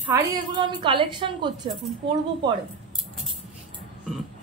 শাড়ি এগুলো আমি কালেকশন করছি এখন, পরবো পরে।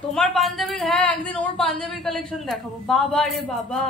তোমার পাঞ্জাবির, হ্যাঁ একদিন ওর পাঞ্জাবির কালেকশন দেখাবো। বাবা রে বাবা,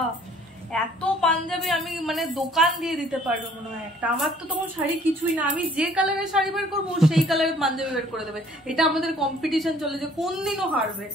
এত পাঞ্জাবি আমি মানে দোকান দিয়ে দিতে পারবো মনে হয় একটা। আমার তো তখন শাড়ি কিছুই না, আমি যে কালারের শাড়ি বের করবো সেই কালারের পাঞ্জাবি বের করে দেবে। এটা আমাদের কম্পিটিশন চলে, যে কোন দিনও হারবে।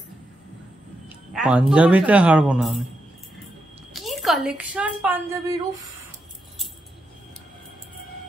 পাঞ্জাবিতে হারবো না আমি। কি কালেকশন পাঞ্জাবির, উফ।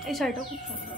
এই শাড়িটা খুব সুন্দর,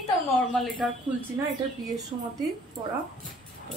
এটাও নর্মাল, এটা খুলছি না, এটা বিয়ের সময়তেই পরা,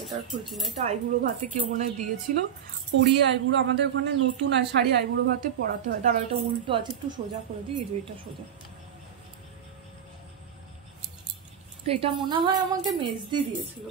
এটা খুলছি না। এটা আইবুড়ো ভাতে কেউ মনে হয় দিয়েছিল, পরিয়ে আইবুড়ো, আমাদের ওখানে নতুন আর শাড়ি আইবুড়ো ভাতে পরাতে হয়। দাঁড়াও, এটা উল্টো আছে, একটু সোজা করে দিই, এই যে এটা সোজা। তো এটা মনে হয় আমাকে মেজদি দিয়েছিল,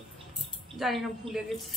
জানি না, ভুলে গেছি।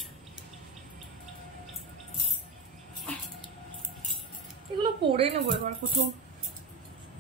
এগুলো পরে নেবো এবার কোথাও,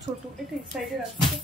ছোট, এটা এই সাইডে রাখছি।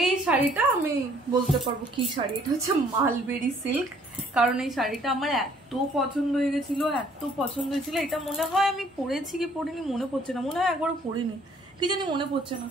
এই শাড়িটা আমি বলতে পারবো কি শাড়ি, এটা হচ্ছে মালবেরি সিল্ক, কারণ এই শাড়িটা আমার এত পছন্দ হয়ে গেছিল, এত পছন্দ হয়েছিল। এটা মনে হয় আমি পরেছি কি পরিনি মনে পড়ছে না, মনে হয় একবারও পরিনি, কি জানি মনে পড়ছে না।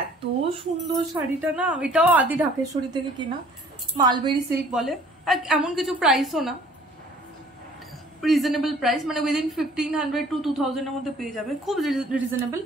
এত সুন্দর শাড়িটা না, এটাও আদি ঢাকেশ্বরী থেকে কিনা, মালবেরি সিল্ক বলে। এমন কিছু প্রাইসও না, রিজনেবল প্রাইস, মানে উইদিন 1500 to 2000 এর মধ্যে পেয়ে যাবে, খুব রিজনেবল,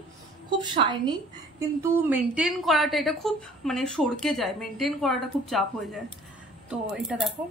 খুব শাইনি। কিন্তু মেনটেন করাটা, এটা খুব মানে সরকে যায়, মেনটেন করাটা খুব চাপ হয়ে যায়। তো এটা দেখো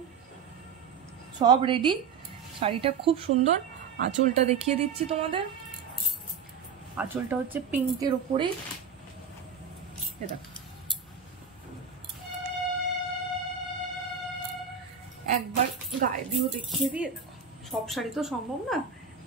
সব রেডি, শাড়িটা খুব সুন্দর। আঁচলটা দেখিয়ে দিচ্ছি তোমাদের, আঁচলটা হচ্ছে পিঙ্কের ওপরে, একবার গায়ে দিয়েও দেখিয়ে দিয়ে, দেখো সব শাড়ি তো সম্ভব না,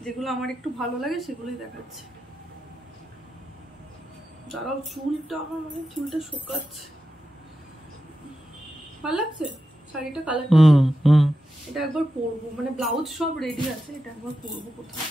যেগুলো আমার একটু ভালো লাগে সেগুলোই দেখাচ্ছি। যারাও চুলটা, আমার মানে চুলটা শুকাচ্ছে, ভালো লাগছে শাড়িটা, কালার। এটা একবার পরবো, মানে ব্লাউজ সব রেডি আছে, এটা একবার পরবো কোথাও।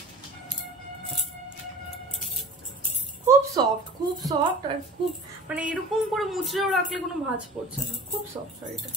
খুব সফট, খুব সফট, আর খুব মানে এরকম করে মুচড়েও রাখলে কোনো ভাঁজ পড়ছে না, খুব সফট শাড়িটা।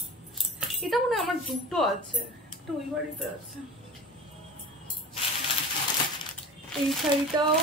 এটা মনে হয় আমার দুটো আছে, একটা ওই বাড়িতে আছে। এই শাড়িটাও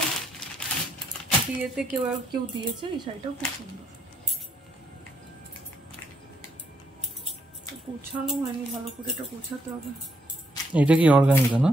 বিয়েতে কেউ দিয়েছে, এই শাড়িটাও খুব সুন্দর, গোছানো হয়নি ভালো করে, এটা গোছাতে হবে। এটা কি অর্গানজা না?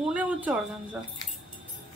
মনে হচ্ছে অর্গানজা,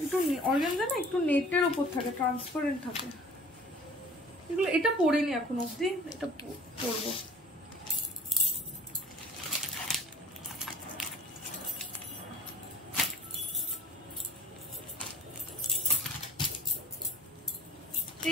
একটু অর্গানজা না, একটু নেটের ওপর থাকে, ট্রান্সপারেন্ট থাকে এগুলো। এটা পরিনি এখন অবধি, এটা পরবো।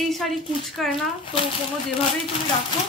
এই শাড়ি কুচকায় না, তো কোনো যেভাবেই তুমি রাখো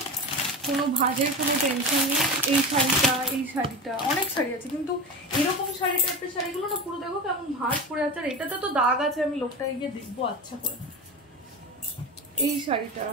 কোনো ভাজের কোনো টেনশন নেই। এই শাড়িটা অনেক শাড়ি আছে, কিন্তু এরকম শাড়ি টাইপের শাড়িগুলো না পুরো দেখো কেমন ভাঁজ পড়ে আছে, আর এটাতে তো দাগ আছে, আমি লোকটাকে গিয়ে দেখবো আচ্ছা করে। এই শাড়িটা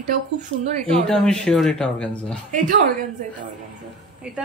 এটাও খুব সুন্দর। এটা আমি শিওর এটা অর্গানজা। এটা অর্গানজা, এটা অর্গানজা। এটা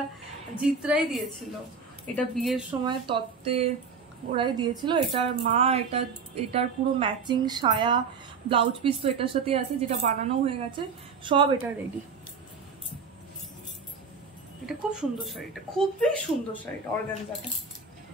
জিতরাই দিয়েছিল, এটা বিয়ের সময় তত্ত্বে ওরাই দিয়েছিল। এটার মা এটার পুরো ম্যাচিং সায়া ব্লাউজ পিস তো এটার সাথেই আছে, যেটা বানানো হয়ে গেছে সব, এটা রেডি। এটা খুব সুন্দর শাড়ি, এটা খুবই সুন্দর শাড়ি অর্গানজাটা।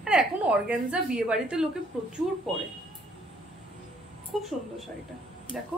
আর এখন অর্গানজা বিয়ে বাড়িতে লোকে প্রচুর পরে, খুব সুন্দর শাড়িটা দেখো।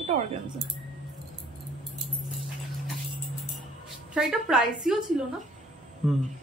এটা অর্গানজা, শাড়িটা প্রাইসিও ছিল না,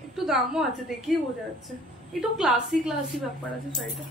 একটু দামও আছে, দেখেই বোঝা যাচ্ছে। একটু ক্লাসি ক্লাসি ব্যাপার আছে শাড়িটা,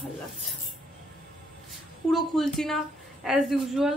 ভালো লাগছে। পুরো খুলছি না অ্যাজ ইউজুয়াল,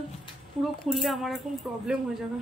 পুরো খুললে আমার এখন প্রবলেম হয়ে যাবে।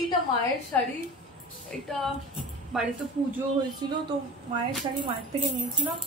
এইটা মায়ের শাড়ি, এটা বাড়িতে পুজো হয়েছিল তো মায়ের শাড়ি মায়ের থেকে নিয়েছিলাম,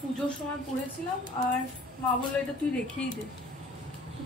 পুজোর সময় পরেছিলাম। আর মা বললো এটা তুই রেখেই দে।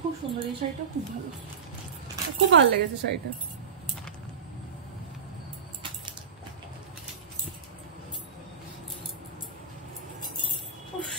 খুব সুন্দর এই শাড়িটা, খুব ভালো, খুব ভালো লেগেছে শাড়িটা।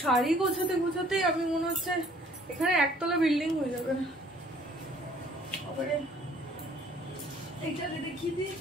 শাড়ি গোছাতে গোছাতেই আমি মনে হচ্ছে এখানে একতলা বিল্ডিং হয়ে যাবে। এইটাতে দেখিয়ে দিই,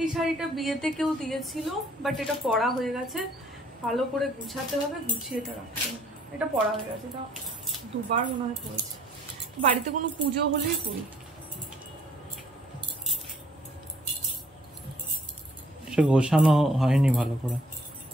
এই শাড়িটা বিয়েতে কেউ দিয়েছিল, বাট এটা পরা হয়ে গেছে, ভালো করে গুছাতে হবে, গুছিয়ে এটা রাখতে হবে। এটা পরা হয়ে গেছে, এটা দুবার মনে হয় পড়েছে, বাড়িতে কোনো পুজো হলেই পরি। এটা গোছানো হয়নি ভালো করে,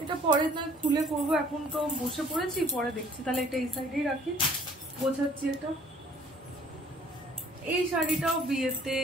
এটা পরে না খুলে করবো, এখন তো বসে পড়েছি, পরে দেখছি। তাহলে এটা এই সাইডেই রাখি, গোছাচ্ছি এটা। এই শাড়িটাও বিয়েতে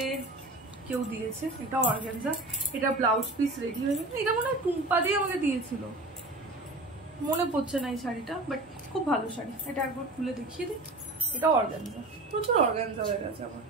কেউ দিয়েছে, এটা অর্গানজা, এটা ব্লাউজ পিস রেডি হয়ে গেছে। এটা মনে হয় টুম্পা দিয়ে আমাকে দিয়েছিল, মনে পড়ছে না এই শাড়িটা, বাট খুব ভালো শাড়ি। এটা একবার খুলে দেখিয়ে দিই, এটা অর্গানজা, প্রচুর অর্গানজা হয়ে গেছে আমার।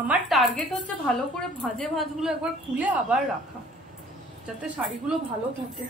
আমার টার্গেট হচ্ছে ভালো করে ভাঁজগুলো একবার খুলে আবার রাখা, যাতে শাড়িগুলো ভালো থাকে।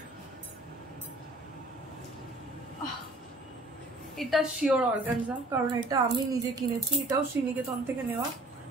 এটা শিওর অর্গানজা, কারণ এটা আমি নিজে কিনেছি, এটাও শ্রীনিকেতন থেকে নেওয়া,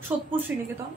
সোদপুর শ্রীনিকেতন।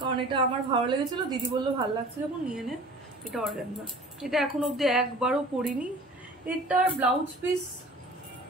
কারণ এটা আমার ভালো লেগেছিল, দিদি বললো ভালো লাগছে যখন নিয়ে নে। এটা অর্গানজা, এটা এখন অব্দি একবারও পরিনি। এটার ব্লাউজ পিস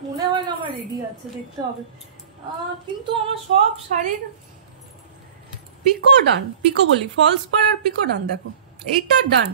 মনে হয় না আমার রেডি আছে, দেখতে হবে। কিন্তু আমার সব শাড়ির পিকো ডান, পিকো বলি ফলস পার আর পিকো ডান, দেখো এইটা ডান,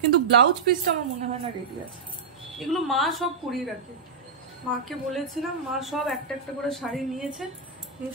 কিন্তু ব্লাউজ পিসটা আমার মনে হয় না রেডি আছে। এগুলো মা সব করিয়ে রাখে, মাকে বলেছিলাম, মা সব একটা একটা করে শাড়ি নিয়েছে,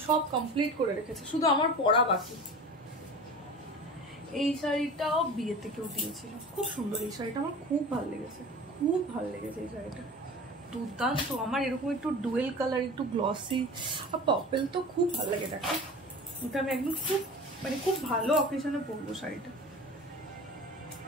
সব কমপ্লিট করে রেখেছে, শুধু আমার পরা বাকি। এই শাড়িটাও বিয়েতে কেউ দিয়েছিল, খুব সুন্দর এই শাড়িটা, আমার খুব ভালো লেগেছে, খুব ভালো লেগেছে এই শাড়িটা, দুর্দান্ত। আমার এরকম একটু ডুয়েল কালার, একটু গ্লসি আর পার্পল তো খুব ভালো লাগে। দেখো এটা আমি একদম খুব খুব ভালো অকেশনে পরবো শাড়িটা,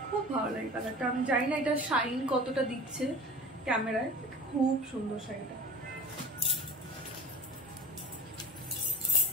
খুব ভালো লাগে কালারটা। আমি জানি না এটা শাইন কতটা দিচ্ছে ক্যামেরায়, খুব সুন্দর শাড়িটা।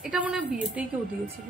এটা মনে হয় বিয়েতেই কেউ দিয়েছিল।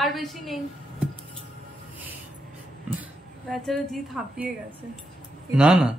আর বেশি নেই, বেচারা জিৎ হাঁপিয়ে গেছে। না না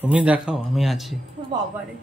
তুমি দেখাও, আমি আছি। বাবারে,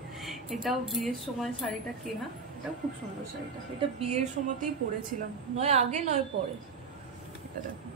এটাও বিয়ের সময় শাড়িটা কেনা, এটাও খুব সুন্দর শাড়িটা, এটা বিয়ের সময়তেই পরেছিলাম, নয় আগে নয় পরে। এটা দেখো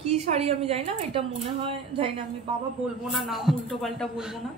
কি শাড়ি আমি জানি না, এটা মনে হয় জানি না, আমি বাবা বলবো না, নাম উল্টো পাল্টা বলবো না,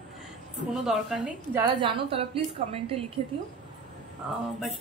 কোনো দরকার নেই। যারা জানো তারা প্লিজ কমেন্টে লিখে দিও। বাট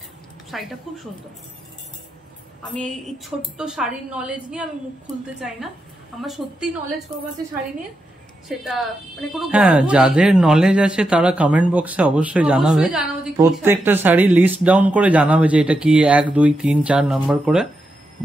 শাড়িটা খুব সুন্দর। আমি এই ছোট্ট শাড়ির নলেজ নিয়ে আমি মুখ খুলতে চাই না, আমার সত্যি নলেজ কম আছে শাড়ি নিয়ে, সেটা কোনো হ্যাঁ, যাদের নলেজ আছে তারা কমেন্ট বক্সে অবশ্যই জানাবে, প্রত্যেকটা শাড়ি লিস্ট ডাউন করে জানাবে যে এটা কি 1 2 3 4 নাম্বার করে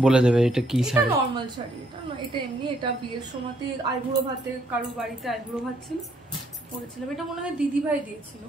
বলে দেবে এটা কি শাড়ি। এটা নরমাল শাড়ি, এটা এমনি, এটা বিয়ের সময়তে আইবুড়ো ভাতে কারোর বাড়িতে আইবুড়ো ভাত ছিল, পরেছিলাম। এটা মনে হয় দিদি ভাই দিয়েছিল।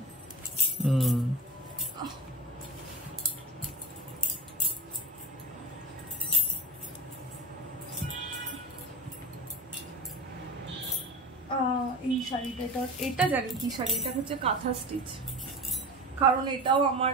এই শাড়িটা, এটা জানি কি শাড়ি, এটা হচ্ছে কাঁথা স্টিচ, কারণ এটাও আমার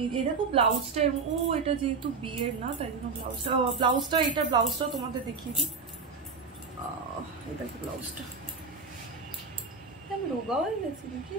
এই দেখো ব্লাউজটা, ও এটা যেহেতু বিয়ের না তাই জন্য ব্লাউজটা এটা ব্লাউজটা তোমাদের দেখিয়ে দিই। এটা কি ব্লাউজটা, আমি রোগা হয়ে গেছি নাকি?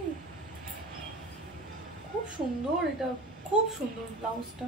খুব সুন্দর, এটা খুব সুন্দর ব্লাউজটা।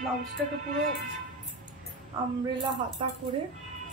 ব্লাউজটাকে পুরো আমব্রেলা হাতা করে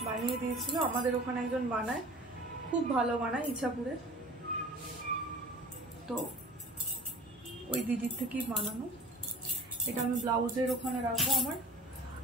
বানিয়ে দিয়েছিল। আমাদের ওখানে একজন বানায়, খুব ভালো বানায় ইছাপুরে, তো ওই দিদির থেকেই বানানো। এটা আমি ব্লাউজের ওখানে রাখবো আমার।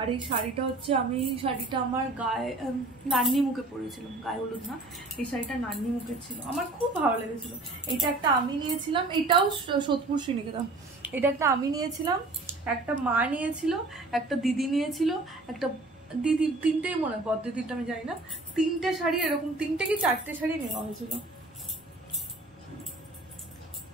আর এই শাড়িটা হচ্ছে, আমি এই শাড়িটা আমার গায়ে নান্নি মুখে পরেছিলাম, গায়ে হলুদ না, এই শাড়িটা নান্নি মুখে ছিল, আমার খুব ভালো লেগেছিল। এটা একটা আমি নিয়েছিলাম, এটাও সোদপুর শ্রীনিকেতন। এটা একটা আমি নিয়েছিলাম, একটা মা নিয়েছিল, একটা দিদি নিয়েছিল, একটা দিদি, তিনটেই মনে হয়, দিদিটা আমি জানি না। তিনটে শাড়ি এরকম, তিনটে কি চারটে শাড়ি নেওয়া হয়েছিল।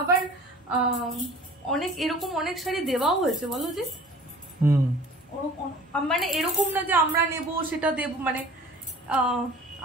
আবার অনেক এরকম অনেক শাড়ি দেওয়াও হয়েছে, বলো যে মানে এরকম না যে আমরা নেব সেটা দেব, মানে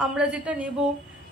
আমরা যেটা নেব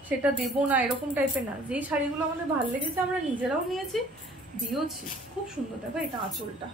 সেটা দেব না, এরকম টাইপের না। যেই শাড়িগুলো আমাদের ভালো লেগেছে আমরা নিজেরাও নিয়েছি, দিয়েওছি। খুব সুন্দর। দেখো এটা আঁচলটা,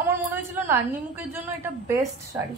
আমার মনে হয়েছিল নান্নি মুখের জন্য এটা বেস্ট শাড়ি,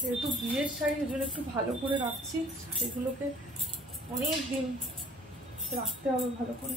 যেহেতু বিয়ের শাড়ি এর জন্য একটু ভালো করে রাখছি। শাড়িগুলোকে অনেক দিন রাখতে হবে ভালো করে।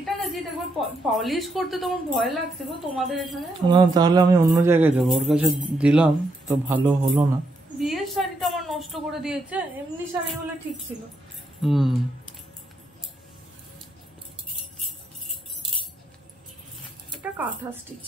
এটা না যে একবার পলিশ করতে তোমার ভয় লাগছে গো তোমাদের এখানে? না, তাহলে আমি অন্য জায়গায় দেবো, ওর কাছে দিলাম তো ভালো হলো না। বিয়ের শাড়িটা আমার নষ্ট করে দিয়েছে, এমনি শাড়ি হলে ঠিক ছিল। এটা কাঁথা স্টিচ।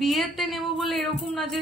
বিয়েতে নেবো বলে এরকম না যে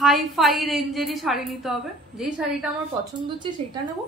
হাই ফাই রেঞ্জেরই শাড়ি নিতে হবে। যেই শাড়িটা আমার পছন্দ হচ্ছে সেটা নেবো,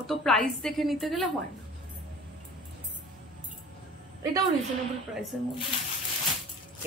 অত প্রাইস দেখে নিতে গেলে হয় না। এটাও রিজনেবল প্রাইসের মধ্যে।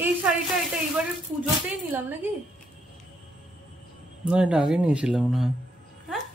এই শাড়িটা এটা এইবারের পুজোতেই নিলাম নাকি? না, এটা আগে নিয়েছিলাম মনে হয়। হ্যাঁ,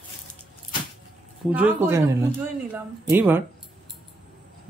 পুজোয় কোথায় নিলাম? পুজোয় নিলাম এইবার।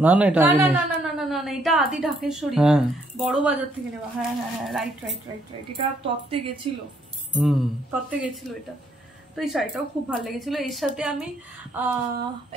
না না, এটা আগে না না না না না না না, এটা আদি ঢাকেশ্বরী, বড় বাজার থেকে নেওয়া। হ্যাঁ হ্যাঁ হ্যাঁ, রাইট রাইট রাইট রাইট, এটা তত্ত্বে গেছিল, তত্ত্বে গেছিল এটা। তো এই শাড়িটাও খুব ভালো লেগেছিল। এর সাথে আমি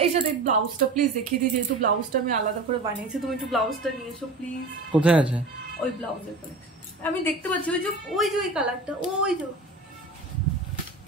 এই সাথে ব্লাউজটা প্লিজ দেখিয়ে দিই, যেহেতু ব্লাউজটা আমি আলাদা করে বানিয়েছি। তুমি একটু ব্লাউজটা নিয়ে এসো প্লিজ। কোথায় আছে? ওই ব্লাউজের কালেকশন আমি দেখতে পাচ্ছি, ওই যে ওই কালারটা, ওই যে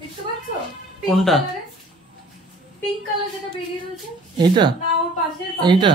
দেখতে পাচ্ছ কোনটা? পিঙ্ক কালার যেটা বেরিয়ে রয়েছে। এইটা না, ওর পাশে। এইটা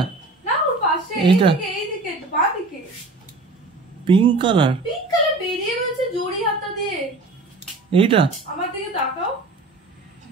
না, ওর পাশে, এইটা। এইদিকে বাঁ দিকে পিঙ্ক কালার বেরিয়ে রয়েছে জড়ি হাতা দিয়ে। এইটা আমার দিকে তাকাও।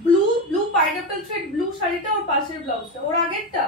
ব্লু পাইনাপল থ্রেড ব্লু শাড়িটা, ওর পাশের ব্লাউজটা, ওর আগেরটা।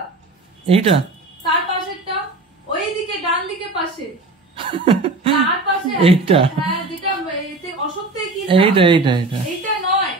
এইটা তার পাশেরটা, ওইদিকে ডান দিকে পাশে। তার পাশে এইটা। হ্যাঁ, যেটা এতে অশোক থেকে কি? এইটা এইটা এইটা এইটা নয়,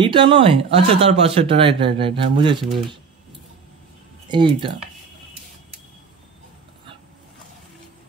এইটা নয়। আচ্ছা, তার পাশেরটা, রাইট রাইট রাইট, হ্যাঁ বুঝেছি বুঝেছি। এইটা,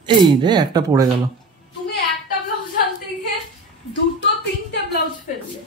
এই রে একটা পড়ে গেল। তুমি একটা ব্লাউজ আনতে গিয়ে দুটো তিনটে ব্লাউজ ফেললে।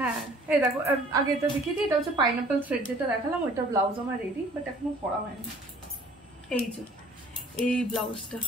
হ্যাঁ, এই দেখো, আগে এটা দেখিয়ে দিই। এটা হচ্ছে পাইনাপল থ্রেড যেটা দেখালাম, ওইটা ব্লাউজ আমার রেডি, বাট এখনো পরা হয়নি। এই যে এই ব্লাউজটা,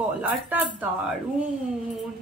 গলাটা দারুন,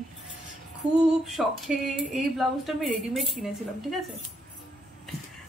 খুব শখে। এই ব্লাউজটা আমি রেডিমেড কিনেছিলাম, ঠিক আছে?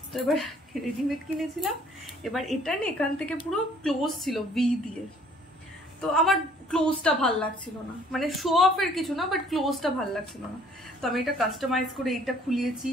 তো এবার রেডিমেড কিনেছিলাম, এবার এটা না এখান থেকে পুরো ক্লোজ ছিল ভি দিয়ে, তো আমার ক্লোজটা ভাল লাগছিল না, মানে শো অফের কিছু না, বাট ক্লোজটা ভাল লাগছিল না। তো আমি এটা কাস্টমাইজ করে এইটা খুলিয়েছি,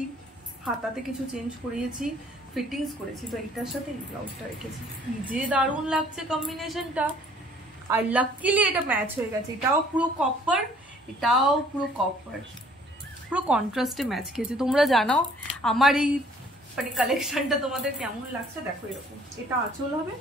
হাতাতে কিছু চেঞ্জ করিয়েছি, ফিটিংস করেছি। তো এইটার সাথে এই ব্লাউজটা রেখেছি, যে দারুণ লাগছে কম্বিনেশনটা। আর লাকিলি এটা ম্যাচ হয়ে গেছে, এটাও পুরো কপার, এটাও পুরো কপার, পুরো কন্ট্রাস্টে ম্যাচ খেয়েছে। তোমরা জানাও আমার এই মানে কালেকশনটা তোমাদের কেমন লাগছে। দেখো এরকম, এটা আঁচল হবে,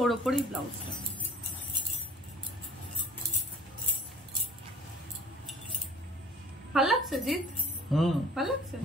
ওর ওপরই ব্লাউজটা। ভালো লাগছে জিৎ? ভালো লাগছে,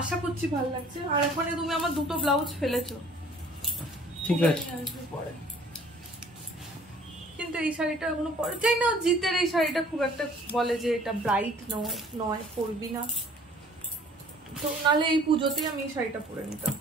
আশা করছি ভালো লাগছে। আর এখন তুমি আমার দুটো ব্লাউজ ফেলেছো, ঠিক আছে, কিন্তু এই শাড়িটা এখনো পরে চাই না। জিতের এই শাড়িটা খুব একটা বলে যে এটা ব্রাইট নয়, পরবি না, তো নাহলে এই পুজোতেই আমি এই শাড়িটা পরে নিতাম।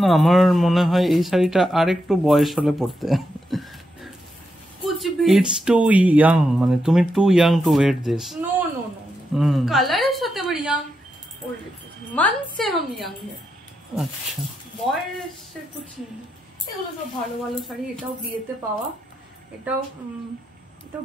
না, আমার মনে হয় এই শাড়িটা আর একটু বয়স হলে পরতে। ইটস টু ইয়াং, মানে তুমি too young to wait this. No no no কালারের সাথে আবার ইয়াং, ওর মন সে हम ইয়াং है। আচ্ছা, বয়সে कुछ नहीं। এগুলো সব ভালো ভালো শাড়ি, এটাও বিয়েতে পাওয়া, এটাও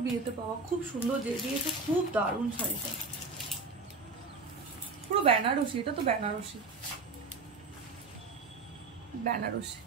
বিয়েতে পাওয়া, খুব সুন্দর যে দিয়েছে, খুব দারুণ শাড়িটা, পুরো বেনারসি, এটা তো বেনারসি, বেনারসি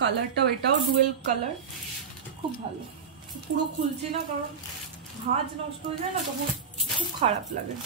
কালারটাও, এটাও ডুয়েল কালার, খুব ভালো। পুরো খুলছি না কারণ ভাঁজ নষ্ট হয়ে যায় না, তখন খুব খারাপ লাগে।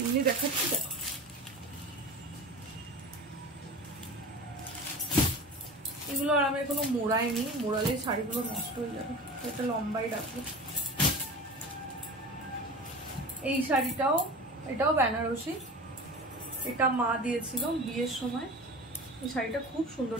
এমনি দেখাচ্ছি, দেখো এগুলো আর আমি এখনো মোড়াইনি, মোড়ালে শাড়িগুলো নষ্ট হয়ে যাবে, এটা লম্বাই রাখবো। এই শাড়িটাও, এটাও বেনারসি, এটা মা দিয়েছিল বিয়ের সময়, এই শাড়িটা খুব সুন্দর।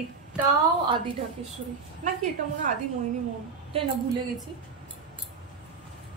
এটাও আদি ঢাকেশ্বরী নাকি, এটা মনে হয় আদি মোহিনী মোহন, তাই না, ভুলে গেছি,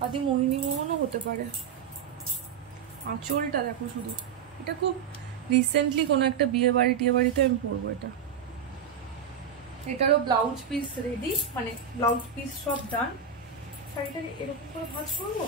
আদি মোহিনী মোহনও হতে পারে। আঁচলটা দেখো শুধু, এটা খুব রিসেন্টলি কোনো একটা বিয়ে বাড়িতে আমি পরবো এটা। এটারও ব্লাউজ পিস রেডি, মানে ব্লাউজ পিস সব ডান। শাড়িটাকে এরকম করে ভাঁজ করবো,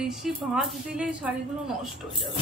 বেশি ভাঁজ দিলে শাড়িগুলো নষ্ট হয়ে যাবে।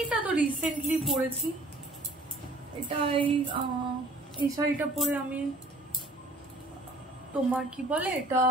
এটা তো রিসেন্টলি পরেছি, এটা এই শাড়িটা পরে আমি, তোমার কি বলে এটা,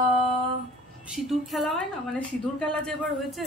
সিঁদুর খেলা হয় না, মানে সিঁদুর খেলা যে এবার হয়েছে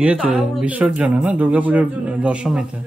ইয়েতে বিসর্জনে না, দুর্গাপুজোর দশমীতে,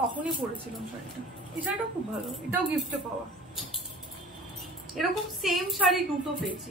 তখনই পরেছিলাম শাড়িটা। এই শাড়িটা খুব ভালো, এটাও গিফটে পাওয়া। এরকম সেম শাড়ি দুটো পেয়েছি,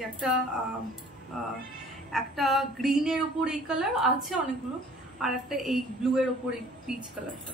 একটা গ্রিনের ওপর এই কালার আছে অনেকগুলো, আর একটা এই ব্লু এর ওপর এই পিচ কালারটা।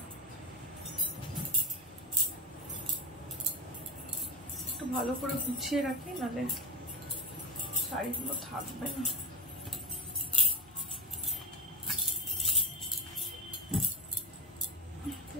একটু ভালো করে গুছিয়ে রাখি, নাহলে শাড়িগুলো থাকবে না।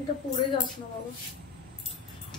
এটা পরে যাস না বাবা।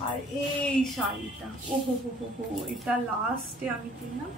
আর এই শাড়িটা, ও হো হো হো হো, এটা লাস্টে আমি কিনলাম,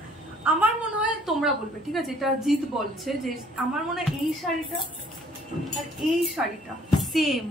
আমার মনে হয় তোমরা বলবে, ঠিক আছে, এটা জিৎ বলছে যে আমার মনে হয় এই শাড়িটা আর এই শাড়িটা সেম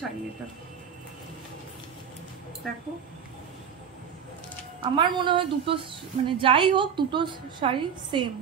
শাড়ি। এটা দেখো, আমার মনে হয় দুটো, মানে যাই হোক দুটো শাড়ি সেম,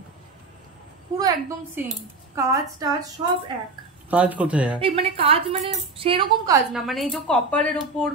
পুরো একদম সেম, কাজ টাজ সব এক। কাজ কোথায়? এই মানে কাজ মানে সেরকম কাজ না, মানে এই যে কপারের ওপর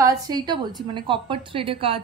কাজ, সেইটা বলছি, মানে কপার থ্রেডে কাজ,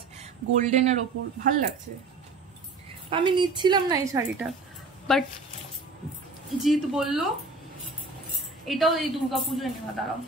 গোল্ডেনের ওপর, ভাল লাগছে। আমি নিচ্ছিলাম না এই শাড়িটা, বাট জিৎ বলল এটাও এই দুর্গাপুজোয় নেওয়া। দাঁড়াও,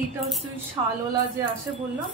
এইটা হচ্ছে ওই শালওলা যে আসে বললাম,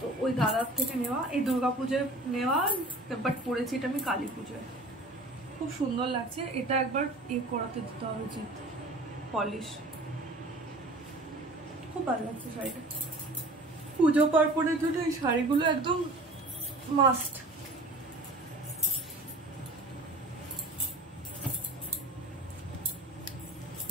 তো ওই দাদার থেকে নেওয়া, এই দুর্গাপুজোয় নেওয়া, বাট পরেছি এটা আমি কালী পুজোয়, খুব সুন্দর লাগছে। এটা একবার করাতে দিতে হবে জিৎ, পলিশ, খুব ভালো লাগছে শাড়িটা। পুজো পার্বণের জন্য এই শাড়িগুলো একদম মাস্ট।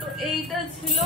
তো এইটা ছিল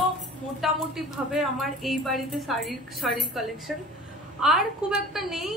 মোটামুটি ভাবে আমার এই বাড়িতে শাড়ির কালেকশন। আর খুব একটা নেই,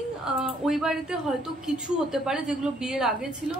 ওই বাড়িতে হয়তো কিছু হতে পারে যেগুলো বিয়ের আগে ছিল,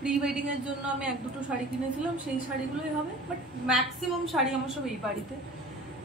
প্রি ওয়েডিং এর জন্য আমি এক দুটো শাড়ি কিনেছিলাম, সেই শাড়িগুলোই হবে, বাট ম্যাক্সিমাম শাড়ি আমার সব এই বাড়িতে।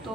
তো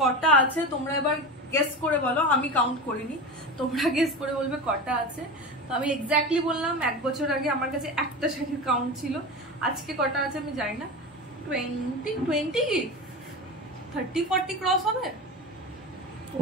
কটা আছে তোমরা এবার গেস করে বলো, আমি কাউন্ট করিনি, তোমরা গেস করে বলবে কটা আছে। তো আমি এক্স্যাক্টলি বললাম, 1 বছর আগে আমার কাছে একটা শাড়ির কাউন্ট ছিল, আজকে কটা আছে আমি জানি না, 30-40 ক্রস হবে।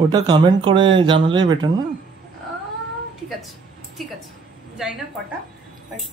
ওটা কমেন্ট করে জানালে বেটার না? ঠিক আছে জানি না কটা,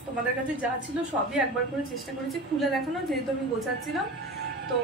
তোমাদের কাছে যা ছিল সবই একবার করে চেষ্টা করেছি খুলে দেখানো, যেহেতু আমি গোছাচ্ছিলাম। তো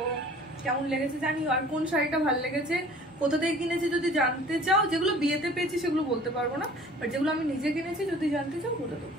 কেমন লেগেছে জানি, আর কোন শাড়িটা ভালো লেগেছে কোথা থেকে কিনেছি যদি জানতে চাও, যেগুলো বিয়েতে পেয়েছি সেগুলো বলতে পারবো না, বাট যেগুলো আমি নিজে কিনেছি যদি জানতে চাও বলে দেবো।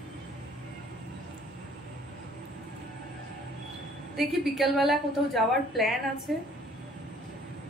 দেখি বিকেলবেলা কোথাও যাওয়ার প্ল্যান আছে,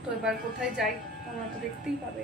তো এবার কোথায় যাই তোমরা তো দেখতেই পাবে।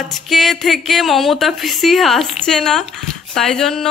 আজকে থেকে মমতা পিসি আসছে না, তাই জন্য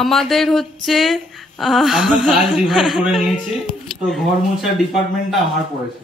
আমাদের হচ্ছে আমরা কাজ ডিভাইড করে নিয়েছি। তো ঘর মোছা ডিপার্টমেন্টটা আমার পড়েছে,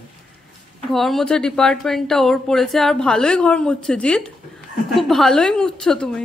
ঘর মোছা ডিপার্টমেন্টটা ওর পড়েছে। আর ভালোই ঘর মুছছে জিৎ, খুব ভালোই মুছছো তুমি।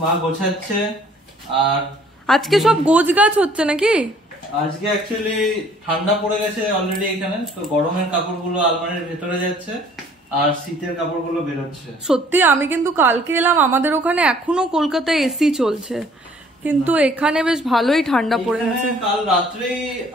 মা গোছাচ্ছে। আর আজকে সব গোছ গাছ হচ্ছে নাকি? আজকে অ্যাকচুয়ালি ঠান্ডা পড়ে গেছে অলরেডি এখানে, তো গরমের কাপড়গুলো আলমারির ভেতরে যাচ্ছে আর শীতের কাপড়গুলো বেরোচ্ছে। সত্যি আমি কিন্তু কালকে এলাম, আমাদের ওখানে এখনো কলকাতায় এসি চলছে, কিন্তু এখানে বেশ ভালোই ঠান্ডা পড়ে গেছে। কাল রাত্রে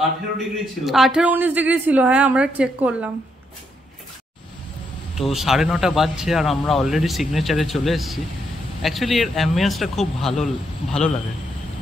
18 ডিগ্রি ছিল, 18-19 ডিগ্রি ছিল। হ্যাঁ আমরা চেক করলাম। তো 9:30 বাজছে আর আমরা অলরেডি সিগনেচারে চলে এসেছি। অ্যাকচুয়ালি এর অ্যাম্বিয়েন্সটা খুব ভালো লাগে।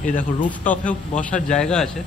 এই দেখো রুফটপেও বসার জায়গা আছে,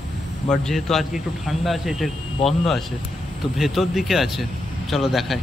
বাট যেহেতু আজকে একটু ঠান্ডা আছে এটা বন্ধ আছে, তো ভেতর দিকে আছে, চলো দেখাই।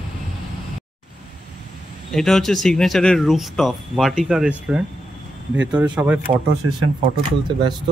এটা হচ্ছে সিগনেচারের রুফটপ ভাটিকা রেস্টুরেন্ট। ভেতরে সবাই ফটো সেশন, ফটো তুলতে ব্যস্ত।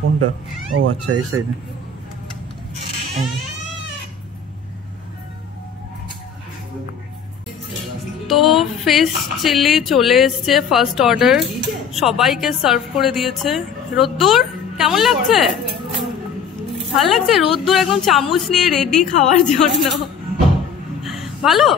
কোনটা? ও আচ্ছা, এই সাইডে। তো ফিশ চিলি চলে এসছে, ফার্স্ট অর্ডার, সবাইকে সার্ভ করে দিয়েছে। রোদ্দুর কেমন লাগছে? ভালো লাগছে? রোদ্দুর এখন চামচ নিয়ে রেডি খাওয়ার জন্য। ভালো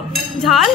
ঝাল।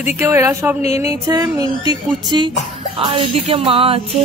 এদিকেও এরা সব নিয়ে নিয়েছে, মিন্টি কুচি, আর এদিকে মা আছে,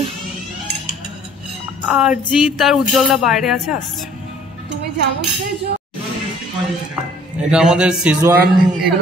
আর জিৎ আর উজ্জ্বলদা বাইরে আছে, আসছে। তুমি চামচ খেয়েছো? এটা আমাদের সিজওয়ান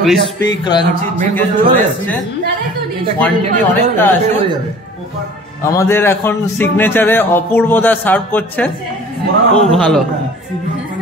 ক্রিসপি ক্রাঞ্চি চিকেন চলে এসেছে, কোয়ান্টিটি অনেকটা আছে। আমাদের এখন সিগনেচারে অপূর্বদা সার্ভ করছে, খুব ভালো,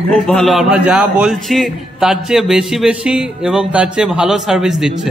খুব ভালো। আমরা যা বলছি তার চেয়ে বেশি এবং তার চেয়ে ভালো সার্ভিস দিচ্ছে।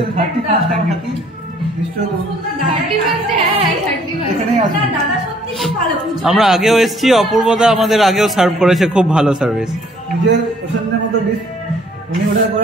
আমরা আগেও এসেছি, অপূর্বদা আমাদের আগেও সার্ভ করেছে, খুব ভালো সার্ভিস।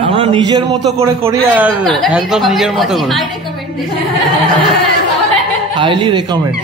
আমরা নিজের মতো করে করি আর একদম নিজের মতো করে, হাইলি রেকমেন্ড।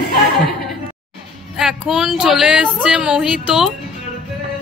এখন চলে এসছে মোহিতো।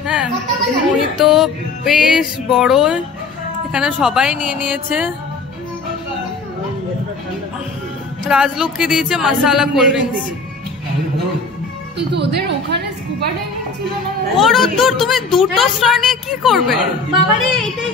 হ্যাঁ মোহিতো বেশ বড়, এখানে সবাই নিয়ে নিয়েছে। রাজলক্ষ্মী দিয়েছে মশালা কোল্ড ড্রিঙ্কস। তোদের ওখানে স্কুবা ডাইভিং ছিল না? ওর দূর, তুমি দুটো স্টার নিয়ে কি করবে? বাবারে এটাই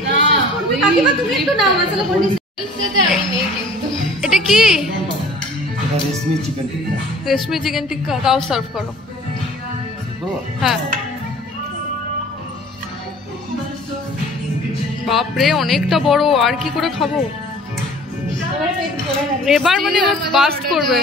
করবে কাকিমা, তুমি একটু নাও মশলা কোল্ড ড্রিঙ্কস। আমি নেই কিন্তু। এটা কি? এটা রেশমি চিকেন টিক্কা। রেশমি চিকেন টিক্কা, তাও সার্ভ করো। হ্যাঁ বাপরে অনেকটা বড়, আর কি করে খাবো এবার, মানে বাস্ট করবে।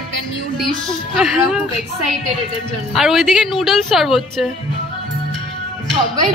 একটা নিউ ডিশ, আমরা খুব এক্সাইটেড এটার জন্য। আর ওইদিকে নুডলস সার্ভ হচ্ছে, সবাই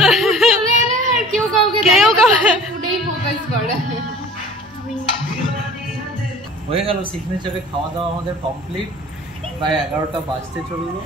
চলে এলো আর কেউ কাউকে ফুডেই ফোকাস করে। হয়ে গেল সিগনেচারে খাওয়া দাওয়া আমাদের কমপ্লিট, প্রায় 11টা বাজতে চললো।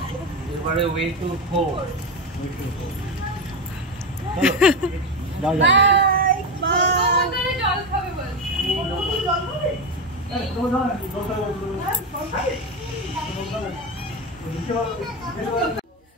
এবারে ওয়ে টু হোম। জল খাবে বল।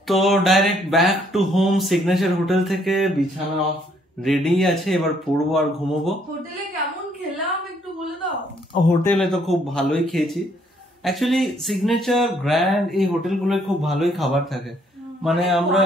তো direct back to home. Signature hotel থেকে বিছানা রেডি আছে, এবার পড়বো আর ঘুমোবো। হোটেলে কেমন খেলাম একটু বলে দাও। হোটেলে তো খুব ভালোই খেয়েছি। অ্যাকচুয়ালি সিগনেচার, গ্র্যান্ড, এই হোটেলগুলোয় খুব ভালোই খাবার থাকে। মানে আমরা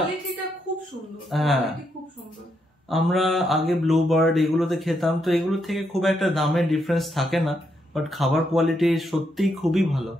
খুব সুন্দর, হ্যাঁ খুব সুন্দর। আমরা আগে ব্লু বার্ড এগুলোতে খেতাম, তো এগুলো থেকে খুব একটা দামের ডিফারেন্স থাকে না, বাট খাবার কোয়ালিটি সত্যিই খুবই ভালো।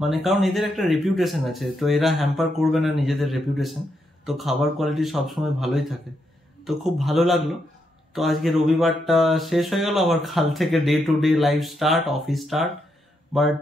মানে কারণ এদের একটা রেপুটেশন আছে, তো এরা হ্যাম্পার করবে না নিজেদের রেপুটেশন, তো খাবার কোয়ালিটি সবসময় ভালোই থাকে। তো খুব ভালো লাগলো। তো আজকে রবিবারটা শেষ হয়ে গেল, আবার কাল থেকে day to day life start, office start. But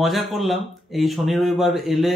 মজা করলাম। এই শনি রবিবার এলে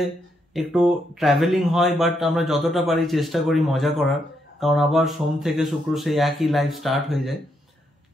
একটু ট্রাভেলিং হয়, বাট আমরা যতটা পারি চেষ্টা করি মজা করার, কারণ আবার সোম থেকে শুক্র সেই একই লাইফ স্টার্ট হয়ে যায়।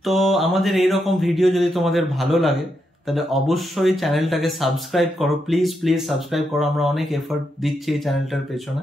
তো আমাদের এইরকম ভিডিও যদি তোমাদের ভালো লাগে তাহলে অবশ্যই চ্যানেলটাকে সাবস্ক্রাইব করো, প্লিজ সাবস্ক্রাইব করো। আমরা অনেক এফর্ট দিচ্ছি এই চ্যানেলটার পেছনে,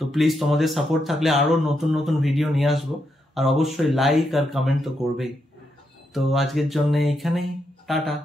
তো প্লিজ তোমাদের সাপোর্ট থাকলে আরো নতুন নতুন ভিডিও নিয়ে আসবো, আর অবশ্যই লাইক আর কমেন্ট তো করবেই। তো আজকের জন্য এইখানেই, টাটা।